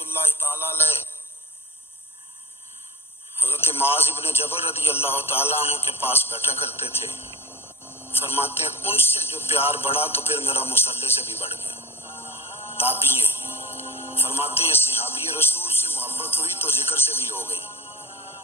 رحمۃ اللہ تعالی علیہ حضرت معاذ ابن جبل رضی اللہ تعالیٰ عنہ کے پاس بیٹھا کرتے تھے. فرماتے ہیں ان سے جو پیار بڑھا تو پھر میرا مصلی سے بھی بڑھ گیا. تابعی فرماتے ہیں صحابی رسول سے محبت ہوئی تو ذکر سے بھی ہو گئی,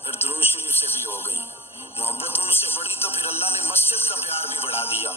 پھر درود شریف سے بھی ہو گئی. محبت ان سے بڑھی تو پھر اللہ نے مسجد کا پیار بھی بڑھا دیا.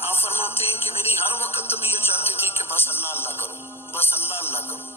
آپ فرماتے ہیں کہ میری ہر وقت طبیعت چاہتی تھی کہ بس اللہ اللہ کروں, بس اللہ اللہ کروں,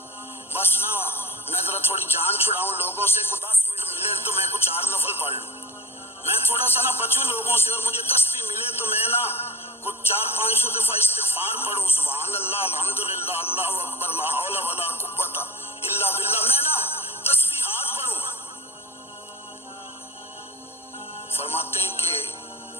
بس نہ میں ذرا تھوڑی جان چھڑاؤں لوگوں سے, کو 10 منٹ ملے تو میں کو 4 نفل پڑھ لوں, میں تھوڑا سا نہ بچوں لوگوں سے, اور مجھے تسبیح ملے تو میں نا کچھ 400-500 دفعہ استغفار پڑھوں, سبحان اللہ الحمدللہ اللہ اکبر لا حول ولا قوت الا باللہ, میں نا تسبیحات پڑھوں. فرماتے ہیں کہ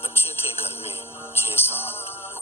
بچے تھے گھر میں 6-7,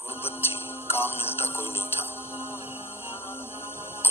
غربت تھی, کام ملتا کوئی نہیں تھا.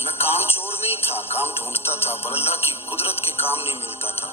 میں کام چور نہیں تھا, کام ڈھونڈتا تھا, پر اللہ کی قدرت کے کام نہیں ملتا تھا.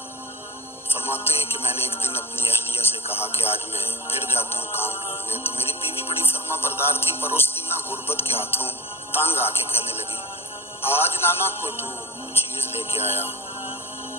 فرماتے ہیں کہ میں نے ایک دن اپنی اہلیہ سے کہا کہ آج میں پھر جاتا ہوں کام ڈھونڈنے. تو میری بیوی بڑی فرما بردار تھی, پر اس دن غربت کے ہاتھوں تنگ آ کے کہنے لگی آج نانا کو تو چیز لے کے آیا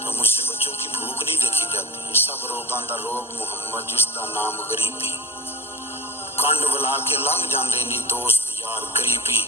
تو مجھ سے بچوں کی بھوک نہیں دیکھی جاتی. سب روگاں دا روگ محمد جس دا نام غریبی, کنڈ بلا کے لنگ جاندے نہیں دوست یار غریبی.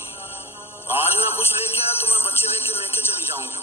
آج نہ کچھ لے کے آیا تو میں بچے لے کے چلی جاؤں گا.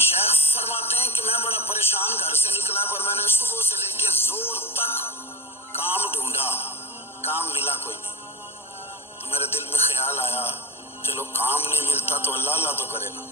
شیخ فرماتے ہیں کہ میں بڑا پریشان گھر سے نکلا, پر میں نے صبح سے لے کے زور تک کام ڈھونڈا, کام ملا کوئی نہیں. تو میرے دل میں خیال آیا چلو کام نہیں ملتا تو اللہ اللہ تو کرے نا,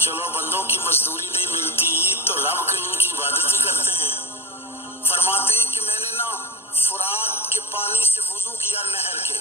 چلو بندوں کی مزدوری نہیں ملتی تو رب کی عبادت ہی کرتے ہیں. فرماتے ہیں کہ میں نے نا فرات کے پانی سے وضو کیا نہر کے,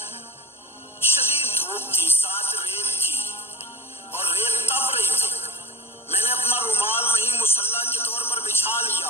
شدید دھوپ تھی, ساتھ ریت تھی اور ریت تپ رہی تھی. میں نے اپنا رومال وہیں مصلی کے طور پر بچھا لیا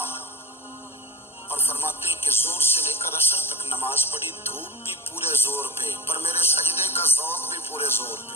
اور فرماتے ہیں کہ زور سے لے کر عصر تک نماز پڑھی. دھوپ بھی پورے زور پہ, پر میرے سجدے کا ذوق بھی پورے زور پہ.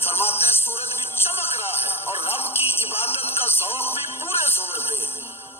فرماتے ہیں سورج بھی چمک رہا ہے اور رب کی عبادت کا ذوق بھی پورے زور پہ.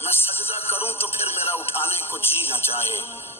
میں سجدہ کروں تو پھر میرا اٹھانے کو جی نہ چاہے.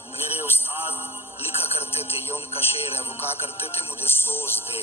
میرے استاد لکھا کرتے تھے, یہ ان کا شعر ہے, وہ کہا کرتے تھے مجھے سوز دے,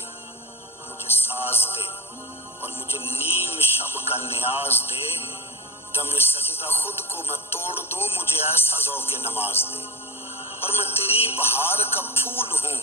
مجھے ساز دے اور مجھے نیم شب کا نیاز دے, دم سجدہ خود کو میں توڑ دوں, مجھے ایسا ذوق نماز دے. اور میں تیری بہار کا پھول ہوں,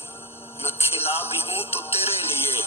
میں کھلا بھی ہوں تو تیرے لیے,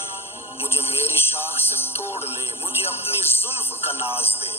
مجھے میری شاخ سے توڑ لے, مجھے اپنی زلف کا ناز دے.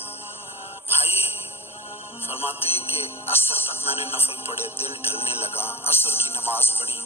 بھائی فرماتے ہیں کہ عصر تک میں نے نفل پڑھے, دل ڈھلنے لگا, عصر کی نماز پڑھی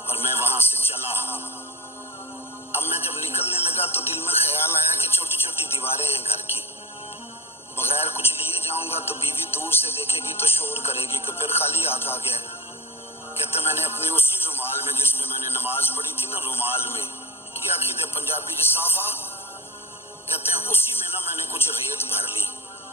اور میں وہاں سے چلا. اب میں جب نکلنے لگا تو دل میں خیال آیا کہ چھوٹی چھوٹی دیواریں ہیں گھر کی, بغیر کچھ لیے جاؤں گا تو بیوی دور سے دیکھے گی تو شور کرے گی کہ پھر خالی ہاتھ آ گیا. کہتے میں نے اپنی اسی رومال میں جس میں نے نماز پڑھی تھی نا, رومال میں کیا کہتے پنجابی کے صافہ کہتے ہیں, اسی میں نا میں نے کچھ ریت بھر لی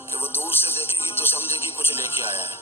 کہ وہ دور سے دیکھے گی تو سمجھے گی کچھ لے کے آیا ہے.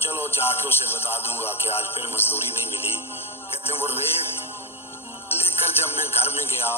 چلو جا کے اسے بتا دوں گا کہ آج پھر مزدوری نہیں ملی. کہتے ہیں وہ ریت لے کر جب میں گھر میں گیا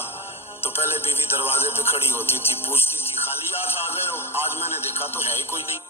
تو پہلے بیوی دروازے پہ کھڑی ہوتی تھی, پوچھتی تھی خالی ہاتھ آ گئے ہو, آج میں نے دیکھا تو ہے ہی کوئی نہیں.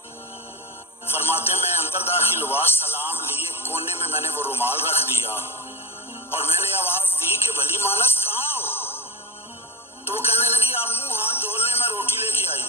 فرماتے میں اندر داخل ہوا, سلام لیے, کونے میں نے وہ رومال رکھ دیا اور میں نے آواز دی کہ بھلی مانس کہاں ہو. تو وہ کہنے لگی آپ منہ ہاتھ دھو لیں, میں روٹی لے کے آئی.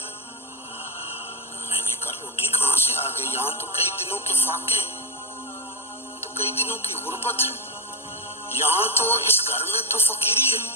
میں نے کہا روٹی کہاں سے آ گئی, یہاں تو کئی دنوں کے فاقے, تو کئی دنوں کی غربت ہے, یہاں تو اس گھر میں تو فقیری ہے.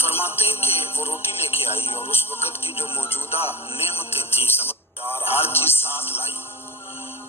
فرماتے ہیں کہ وہ روٹی لے کے آئی اور اس وقت کی جو موجودہ نعمتیں تھیں سمجھدار ہر چیز ساتھ لائی.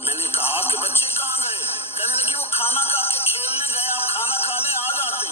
میں نے کہا کہ بچے کہاں گئے, کہنے لگی وہ کھانا کھا کے کھیلنے گئے, آپ کھانا کھا لیں آ جاتے.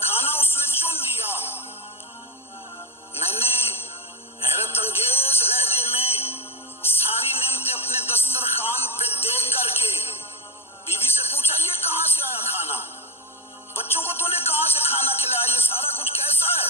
کھانا اس نے چن دیا. میں نے حیرت انگیز لہجے میں ساری نعمتیں اپنے دسترخوان پہ دیکھ کر کے بیوی سے پوچھا یہ کہاں سے آیا کھانا, بچوں کو تو نے کہاں سے کھانا کھلایا, یہ سارا کچھ کیسا ہے.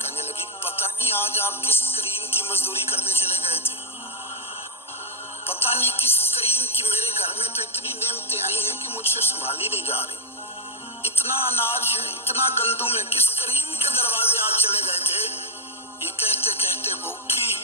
کہنے لگی پتہ نہیں آج آپ کس کریم کی مزدوری کرنے چلے گئے تھے, پتہ نہیں کس کریم کی, میرے گھر میں تو اتنی نعمتیں آئی ہیں کہ مجھ سے سنبھالی نہیں جا رہی, اتنا اناج ہے, اتنا گندم ہے, کس کریم کے دروازے آج چلے گئے تھے. یہ کہتے کہتے وہ اٹھی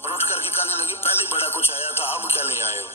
اور اٹھ کر کے کہنے لگی پہلے بڑا کچھ آیا تھا, اب کیا لے آئے ہو.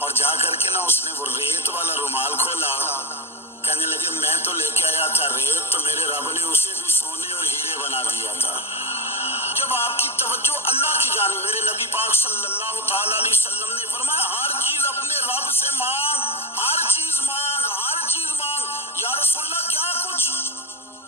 اور جا کر کے نا اس نے وہ ریت والا رومال کھولا, کہنے لگے میں تو لے کے آیا تھا ریت، تو میرے رب نے اسے بھی سونے اور ہیرے بنا دیا تھا۔ جب آپ کی توجہ اللہ کی جانب، میرے نبی پاک صلی اللہ تعالی علیہ وسلم نے فرمایا ہر چیز اپنے رب سے مانگ، ہر چیز مانگ، ہر چیز مانگ۔ یا رسول اللہ کیا کچھ؟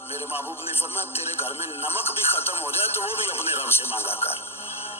میرے محبوب نے فرمایا تیرے گھر میں نمک بھی ختم ہو جائے تو وہ بھی اپنے رب سے مانگا کر،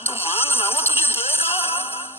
تو مانگنا وہ تجھے دے گا،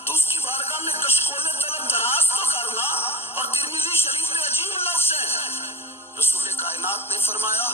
تو اس کی بارگاہ میں کشکول طلب دراز تو کرنا۔ اور ترمذی شریف میں عجیب لفظ ہے، رسول کائنات نے فرمایا،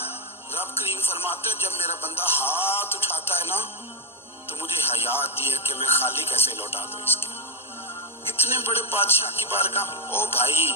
رب کریم فرماتے ہیں جب میرا بندہ ہاتھ اٹھاتا ہے نا تو مجھے حیا آتی ہے کہ میں خالی کیسے لوٹا دوں اس کے۔ اتنے بڑے بادشاہ کی بارگاہ، او بھائی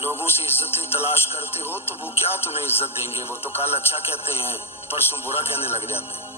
لوگوں سے عزتیں تلاش کرتے ہو تو وہ کیا تمہیں عزت دیں گے؟ وہ تو کل اچھا کہتے ہیں پرسوں برا کہنے لگ جاتے ہیں۔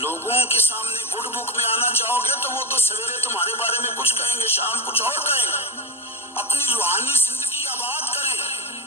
لوگوں کے سامنے گڈ بک میں آنا چاہو گے تو وہ تو سویرے تمہارے بارے میں کچھ کہیں گے، شام کچھ اور کہیں گے۔ اپنی روحانی زندگی آباد کریں،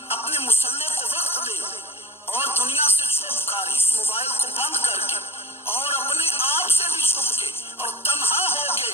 اپنے مسلح کو وقت دیں، اور دنیا سے چھپ کر اس موبائل کو بند کر کے اور اپنے آپ سے بھی چھپ کے اور تنہا ہو کے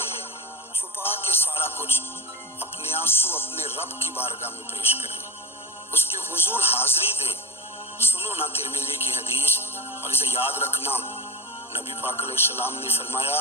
چھپا کے سارا کچھ اپنے آنسو اپنے رب کی بارگاہ میں پیش کریں، اس کے حضور حاضری دیں۔ سنو نا ترمذی کی حدیث، اور اسے یاد رکھنا، نبی پاک علیہ السلام نے فرمایا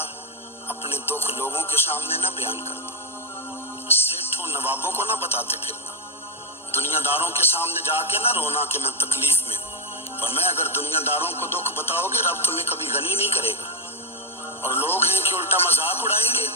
اپنے دکھ لوگوں کے سامنے نہ بیان کرنا، سیٹھوں نوابوں کو نہ بتاتے پھرنا، دنیا داروں کے سامنے جا کے نہ رونا کہ میں تکلیف میں ہوں۔ اور میں اگر دنیا داروں کو دکھ بتاؤ گے رب تمہیں کبھی غنی نہیں کرے گا، اور لوگ ہیں کہ الٹا مذاق اڑائیں گے۔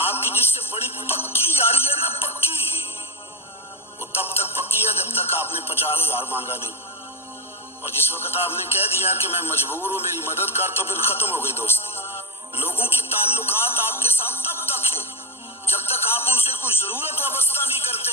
آپ کی جس سے بڑی پکی یاری ہے نا، پکی، وہ تب تک پکی ہے جب تک آپ نے 50,000 مانگا نہیں، اور جس وقت آپ نے کہہ دیا کہ میں مجبور ہوں میری مدد کر، تو پھر ختم ہو گئی دوستی۔ لوگوں کی تعلقات آپ کے ساتھ تب تک ہیں جب تک آپ ان سے کوئی ضرورت وابستہ نہیں کرتے۔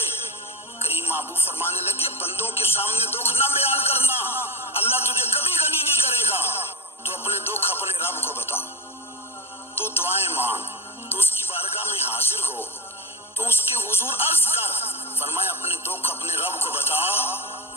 کریم محبوب فرمانے لگے بندوں کے سامنے دکھ نہ بیان کرنا، اللہ تجھے کبھی غنی نہیں کرے گا۔ تو اپنے دکھ اپنے رب کو بتا، تو دعائیں مانگ، تو اس کی بارگاہ میں حاضر ہو، تو اس کے حضور عرض کر۔ فرمایا اپنے دکھ اپنے رب کو بتا،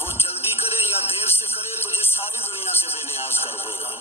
وہ جلدی کرے یا دیر سے کرے تجھے ساری دنیا سے بے نیاز کر دے گا،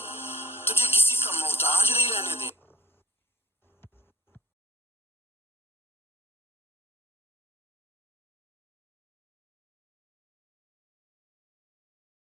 تجھے کسی کا محتاج نہیں رہنے دے گا۔